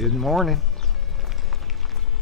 Good morning.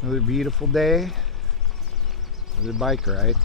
Another beautiful day. Another bike ride.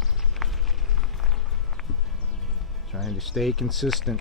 Trying to stay consistent.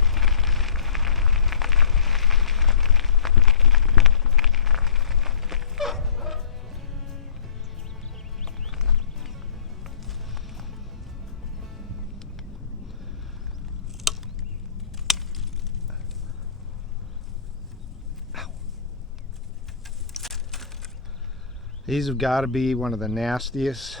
These have got to be one of the nastiest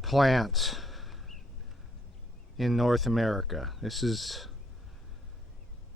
plants in North America. This is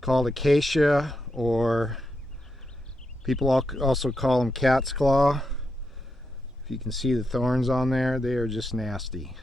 called acacia, or people also call them cat's claw. If you can see the thorns on there, they are just nasty.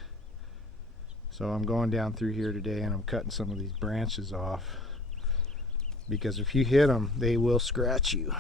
So I'm going down through here today and I'm cutting some of these branches off, because if you hit them, they will scratch you.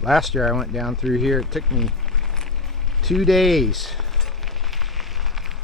Last year I went down through here. It took me 2 days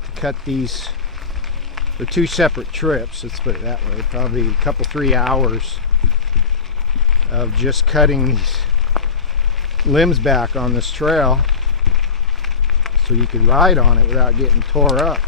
to cut these for 2 separate trips, let's put it that way. Probably a couple 3 hours of just cutting these limbs back on this trail so you could ride on it without getting tore up.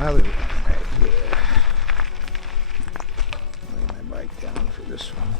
Another one right here. Lay my bike down for this one.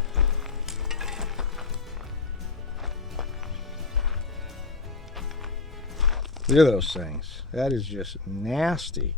Look at those things. That is just nasty.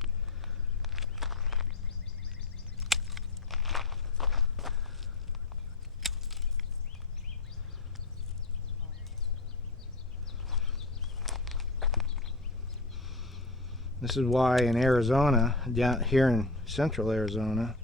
This is why in Arizona, down here in central Arizona,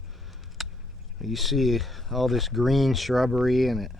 You see all this green shrubbery, and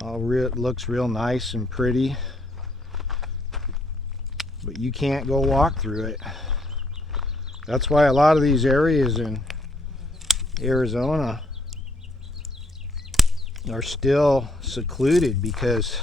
it looks real nice and pretty, but you can't go walk through it. That's why a lot of these areas in Arizona are still secluded, because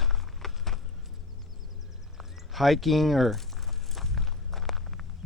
hiking or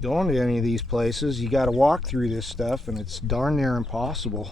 going to any of these places, you got to walk through this stuff, and it's darn near impossible.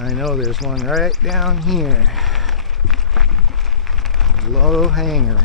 I know there's one right down here. Low hanger.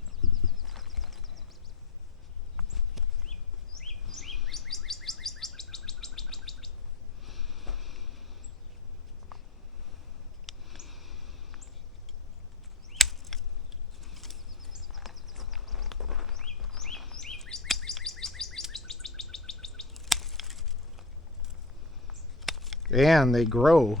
And they grow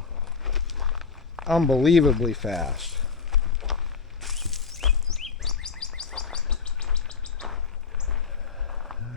unbelievably fast.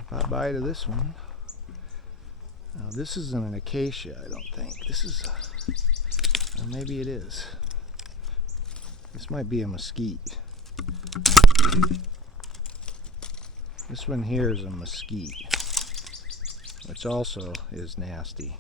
If I bite of this one. Now, this isn't an acacia, I don't think. This is, or maybe it is. This might be a mesquite. This one here is a mesquite, which also is nasty.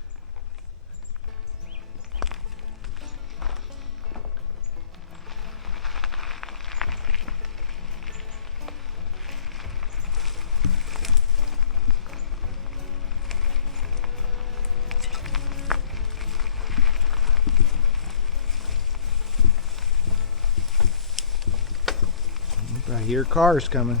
I hear cars coming.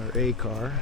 Or a car.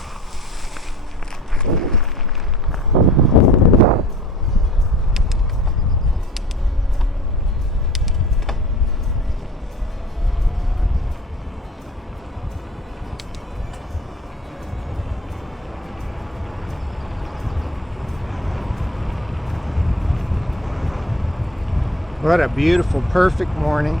What a beautiful, perfect morning.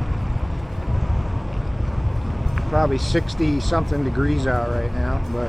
Probably 60 something degrees out right now, but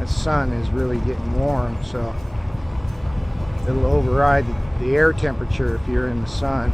the sun is really getting warm, so it'll override the air temperature if you're in the sun.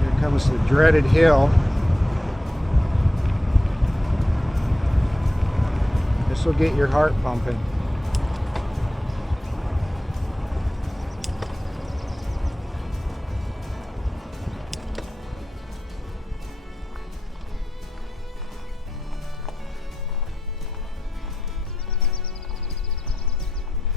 Here comes the dreaded hill. This will get your heart pumping.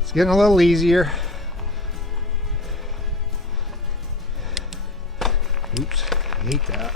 It's getting a little easier. Oops, I hate that.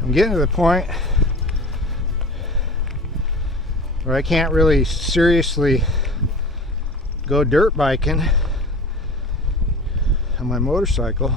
I'm getting to the point where I can't really seriously go dirt biking on my motorcycle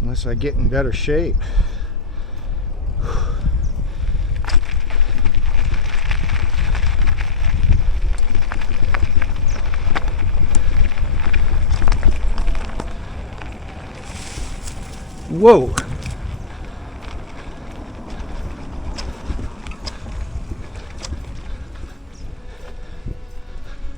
unless I get in better shape. Whoa!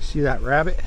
See that rabbit?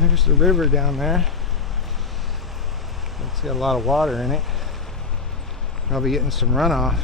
There's the river down there. It's got a lot of water in it. Probably getting some runoff.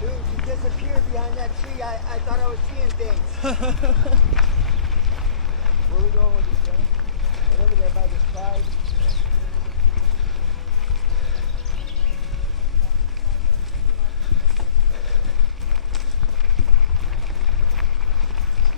Dude, you disappeared behind that tree. I thought I was seeing things. Where are we going with this thing? Right over there by the side.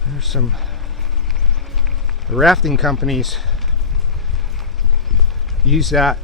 There's some rafting companies use that.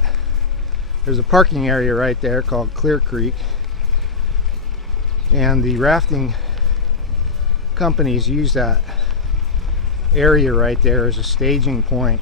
There's a parking area right there called Clear Creek, and the rafting companies use that area right there as a staging point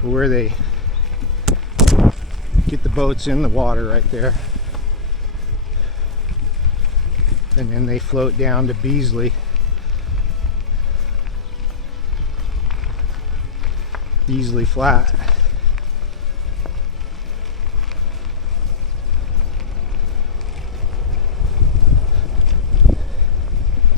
for where they get the boats in the water right there, and then they float down to Beasley Flat.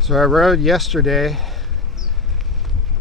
So I rode yesterday,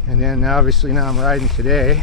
and then obviously now I'm riding today.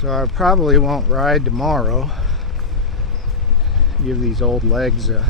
So I probably won't ride tomorrow. Give these old legs a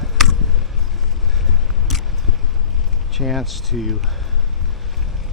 chance to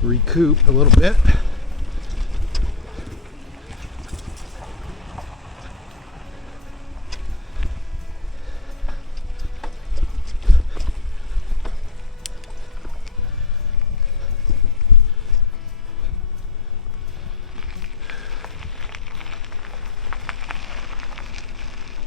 recoup a little bit.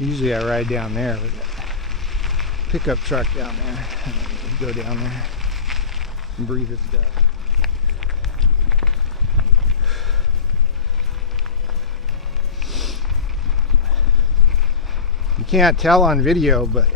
Usually I ride down there with that pickup truck down there. Go down there and breathe his dust. You can't tell on video, but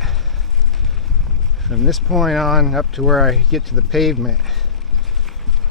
from this point on up to where I get to the pavement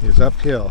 is uphill.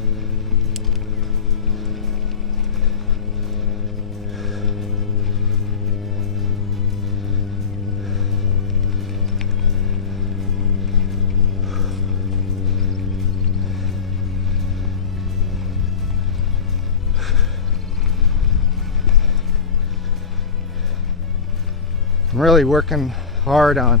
I'm really working hard on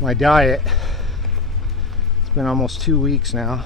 my diet. It's been almost 2 weeks now.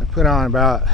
I put on about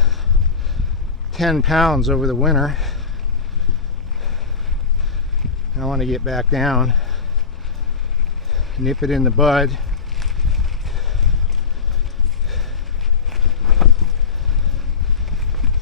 10 pounds over the winter. I want to get back down, nip it in the bud.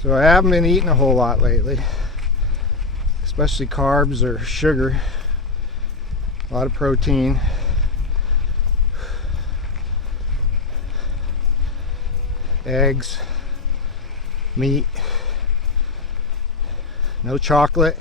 So I haven't been eating a whole lot lately, especially carbs or sugar. A lot of protein. eggs, meat, no chocolate.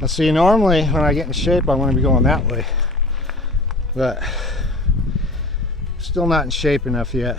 Now see, normally when I get in shape I want to be going that way, but still not in shape enough yet.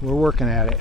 We're working at it.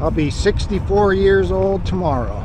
I'll be 64 years old tomorrow.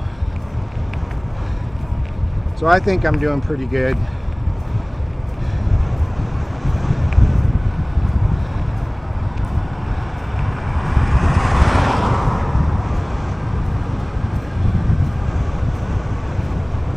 So I think I'm doing pretty good.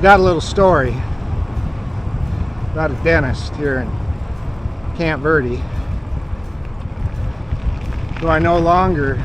Got a little story about a dentist here in Camp Verde who I no longer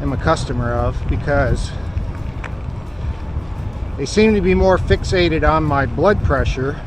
am a customer of because they seem to be more fixated on my blood pressure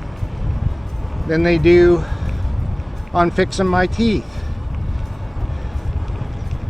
than they do on fixing my teeth.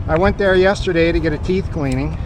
I went there yesterday to get a teeth cleaning.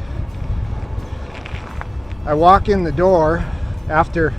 I walk in the door after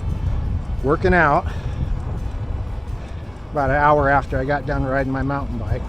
working out, about an hour after I got done riding my mountain bike.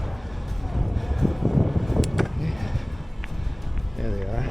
There they are.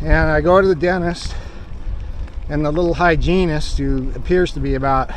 And I go to the dentist, and the little hygienist, who appears to be about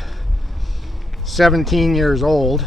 17 years old,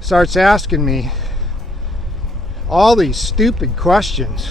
starts asking me all these stupid questions,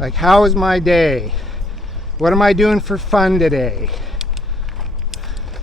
like, how is my day? What am I doing for fun today?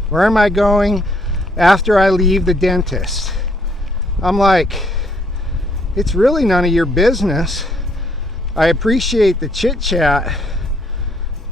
Where am I going after I leave the dentist? I'm like, it's really none of your business. I appreciate the chit chat,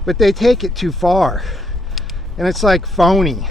but they take it too far, and it's like phony.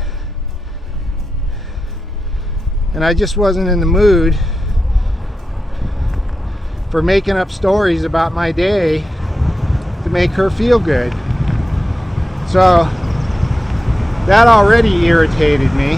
And I just wasn't in the mood for making up stories about my day to make her feel good. So that already irritated me.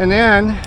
And then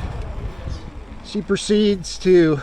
she proceeds to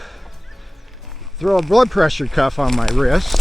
throw a blood pressure cuff on my wrist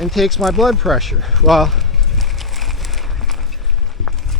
and takes my blood pressure. Well,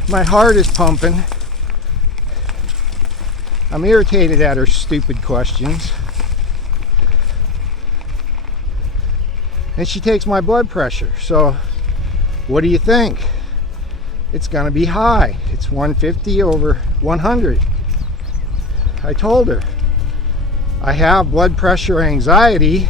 my heart is pumping. I'm irritated at her stupid questions. And she takes my blood pressure. So, what do you think? It's gonna be high. It's 150 over 100. I told her I have blood pressure anxiety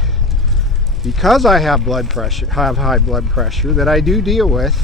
because I have high blood pressure that I do deal with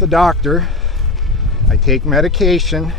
a doctor. I take medication,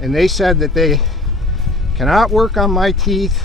and they said that they cannot work on my teeth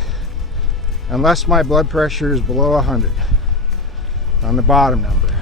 unless my blood pressure is below 100 on the bottom number.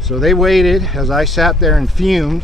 So they waited as I sat there and fumed.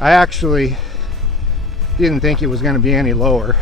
I actually didn't think it was going to be any lower.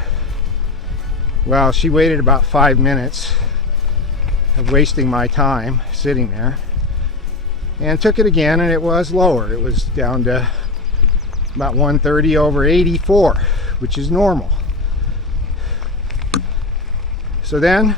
Well, she waited about 5 minutes of wasting my time sitting there, and took it again, and it was lower. It was down to about 130 over 84, which is normal. So then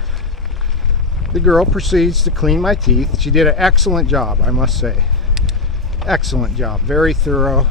the girl proceeds to clean my teeth. She did an excellent job, I must say. Excellent job. Very thorough,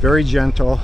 very gentle.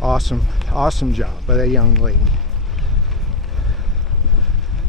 Awesome job by that young lady.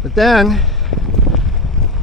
But then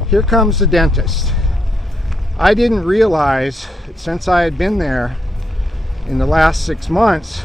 here comes the dentist. I didn't realize that since I had been there in the last 6 months,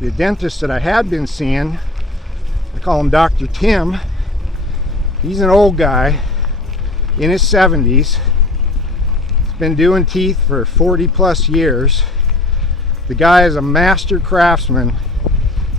the dentist that I had been seeing, I call him Dr. Tim. He's an old guy in his 70s. He's been doing teeth for 40 plus years. The guy is a master craftsman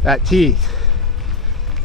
at teeth.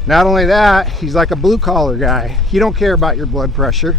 Not only that, he's like a blue collar guy. He don't care about your blood pressure.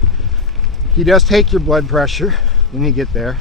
He does take your blood pressure when you get there,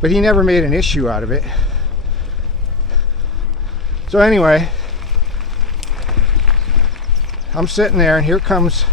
but he never made an issue out of it. So anyway, I'm sitting there, and here comes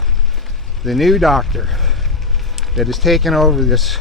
the new doctor that has taken over this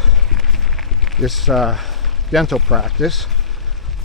dental practice.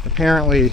Apparently,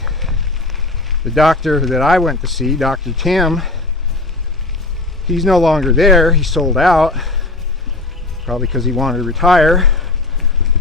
the doctor that I went to see, Dr. Tim, he's no longer there. He sold out, probably because he wanted to retire,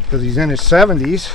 because he's in his 70s.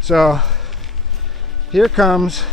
So here comes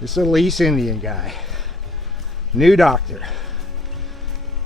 this little East Indian guy, new doctor,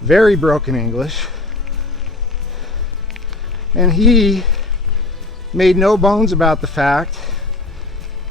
very broken English, and he made no bones about the fact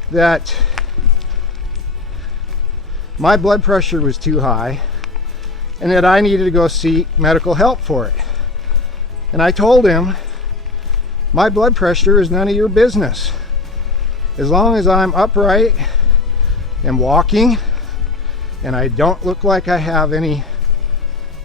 that my blood pressure was too high and that I needed to go seek medical help for it. And I told him, my blood pressure is none of your business. As long as I'm upright and walking and I don't look like I have any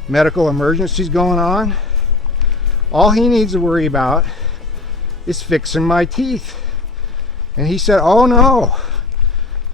medical emergencies going on, all he needs to worry about is fixing my teeth. And he said, oh no,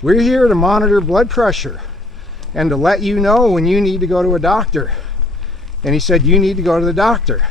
we're here to monitor blood pressure and to let you know when you need to go to a doctor. And he said, you need to go to the doctor.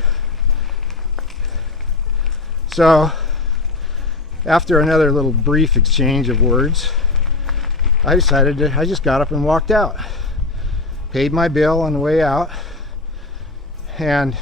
So after another little brief exchange of words, I just got up and walked out, paid my bill on the way out, and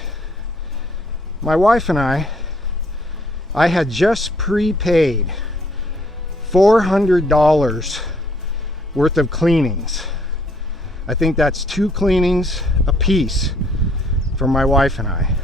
my wife and I had just prepaid $400 worth of cleanings. I think that's 2 cleanings a piece for my wife and I.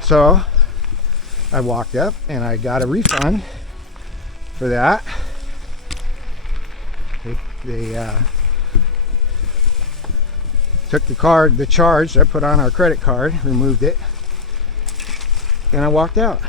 So I walked up and I got a refund for that. They took the charge I put on our credit card, removed it, and I walked out.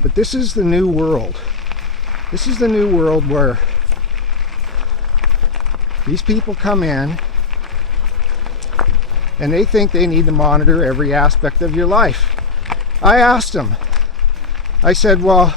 But this is the new world. This is the new world where these people come in and they think they need to monitor every aspect of your life. I asked them, I said, well,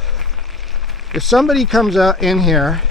if somebody comes out in here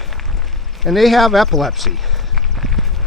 and they have epilepsy,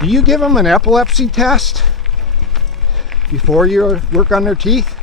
do you give them an epilepsy test before you work on their teeth?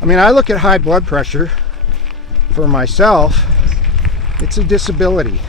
I mean, I look at high blood pressure for myself. It's a disability.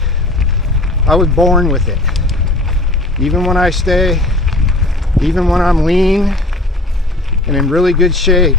I was born with it. Even when I'm lean and in really good shape,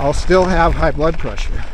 I'll still have high blood pressure.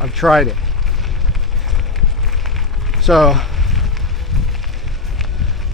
I've tried it. So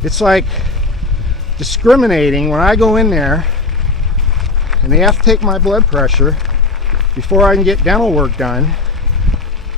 it's like discriminating when I go in there and they have to take my blood pressure before I can get dental work done.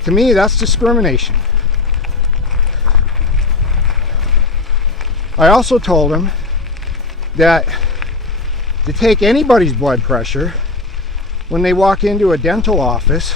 To me, that's discrimination. I also told them that to take anybody's blood pressure when they walk into a dental office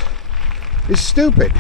is stupid,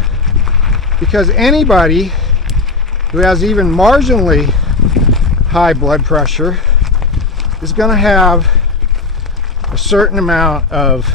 because anybody who has even marginally high blood pressure is going to have a certain amount of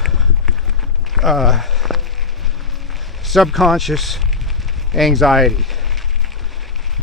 subconscious anxiety,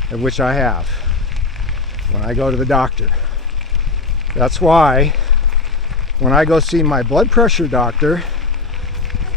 of which I have when I go to the doctor. That's why when I go see my blood pressure doctor,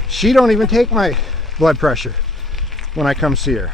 she don't even take my blood pressure when I come see her,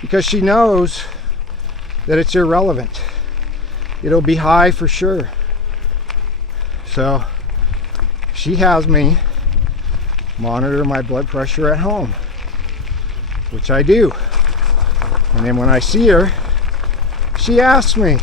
because she knows that it's irrelevant. It'll be high for sure. So she has me monitor my blood pressure at home, which I do. And then when I see her, she asks me,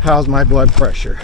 how's my blood pressure?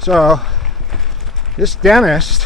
So this dentist,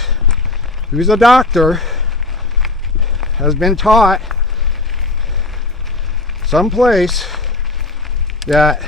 who's a doctor, has been taught someplace that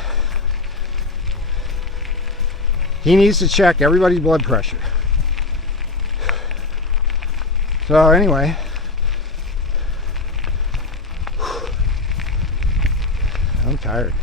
he needs to check everybody's blood pressure. So anyway, I'm tired.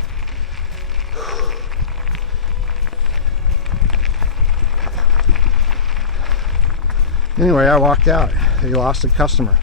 Anyway, I walked out. They lost a customer.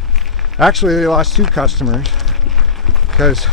Actually, they lost 2 customers because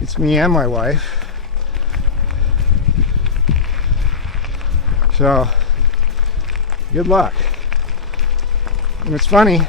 it's me and my wife. So, good luck. And it's funny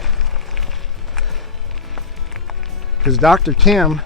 because Dr. Tim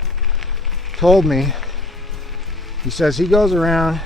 told me, he says he goes around,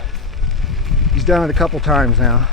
he's done it a couple times now.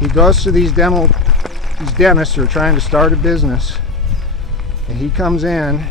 He goes to these dentists who are trying to start a business, and he comes in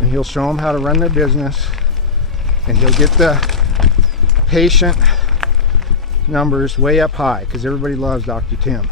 and he'll show them how to run their business, and he'll get the patient numbers way up high because everybody loves Dr. Tim.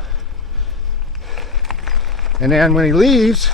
And then when he leaves,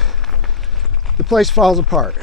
the place falls apart.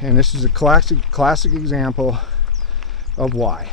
And this is a classic example of why.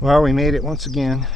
Well, we made it once again.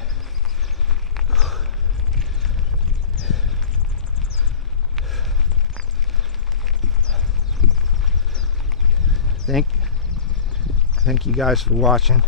Thank you guys for watching.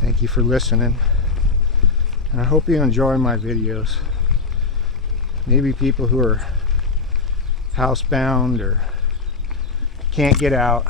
Thank you for listening. And I hope you enjoy my videos. Maybe people who are housebound or can't get out.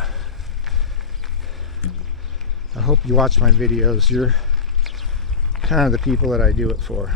I hope you watch my videos. You're kind of the people that I do it for.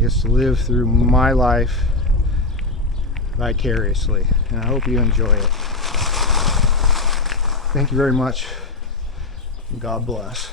Just to live through my life vicariously. And I hope you enjoy it. Thank you very much. God bless.